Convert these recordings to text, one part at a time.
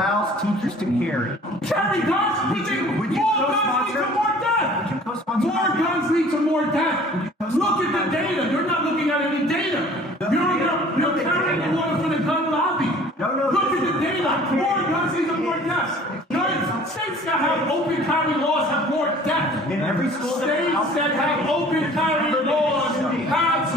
allows teachers to carry. Carry guns? Would you More guns lead to more death. More guns lead to more death. Look at the data. You're not looking at any data. You're carrying the water for the gun lobby. Look at the data. More guns lead to more deaths. States that have open carry laws have more death. In every school States that have open carry laws have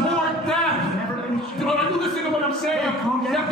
more death. Are you listening to what I'm saying? Calm down.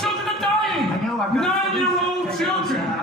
Children are dying. 9-year-old children.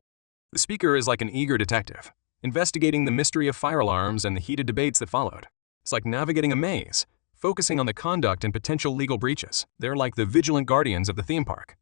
The speaker is like an eager detective, investigating the mystery of fire alarms and the heated debates that followed. It's like navigating a maze, focusing on the conduct and potential legal breaches. They're like the vigilant guardians of the theme park,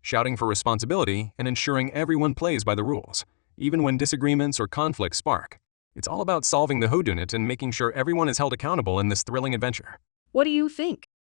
shouting for responsibility and ensuring everyone plays by the rules, even when disagreements or conflicts spark. It's all about solving the whodunit and making sure everyone is held accountable in this thrilling adventure. What do you think?